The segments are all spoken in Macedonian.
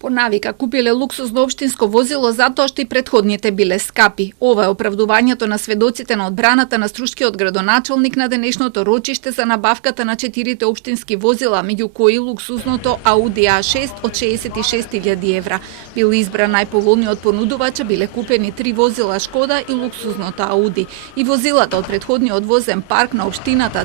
По навика купиле луксузно општинско возило затоа што и претходните биле скапи. Ова е оправдувањето на сведоците на одбраната на струшкиот градоначалник на денешното рочиште за набавката на 4 општински возила, меѓу кои луксузното Ауди А6 од 66.000 евра. Бил избран најповолниот понудувач, биле купени 3 возила Шкода и луксузното Ауди. И возилата од претходниот возен парк на општината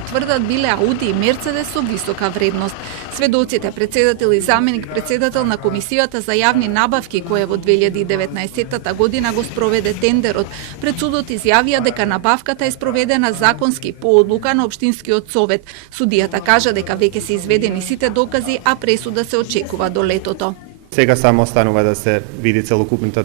тврдат биле Ауди и Мерцедес со висока вредност. Сведоците, председател и заменик председател на комисијата за јавни набавки, која во 2019 година го спроведе тендерот, пред судот изјавија дека набавката е спроведена законски по одлука на општинскиот совет. Судијата кажа дека веќе се изведени сите докази, а пресуда се очекува до летото. Сега само останува да се види целокупната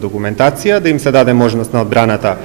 документација, да им се даде можност на одбраната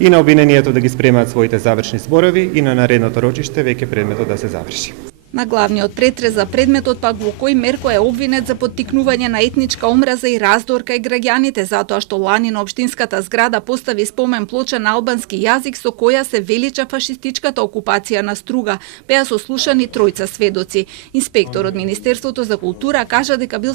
и на обвинението да ги спремаат своите завршни зборови и на наредното рочиште веќе предметот да се заврши. На главниот претрез за предметот пак во кој Мерко е обвинет за поттикнување на етничка омраза и раздор кај граѓаните затоа што лани на општинската зграда постави спомен плоча на албански јазик со која се велича фашистичката окупација на Струга. Беа сослушани тројца сведоци. Инспектор од Министерството за култура кажа дека бил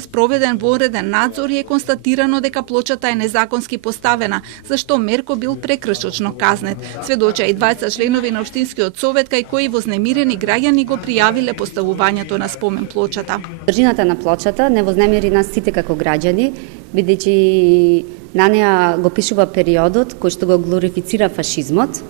спроведен вореден надзор и е констатирано дека плочата е незаконски поставена, зашто Мерко бил прекршочно казнет. Сведоча и двајца членови на општинскиот совет кај кои вознемирени граѓани го пријавиле поставувањето на спомен плочата. Држината на плочата не вознемири нас сите како граѓани, бидејќи на неа го пишува периодот кој што го глорифицира фашизмот,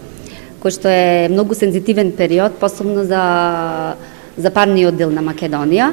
кој што е многу сензитивен период, посебно за парниот дел на Македонија.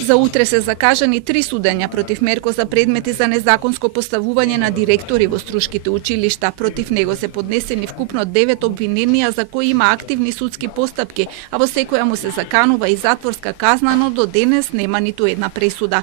За утре се закажани 3 судења против Мерко за предмети за незаконско поставување на директори во струшките училишта. Против него се поднесени вкупно 9 обвиненија за кои има активни судски постапки, а во секоја му се заканува и затворска казна, но до денес нема ниту една пресуда.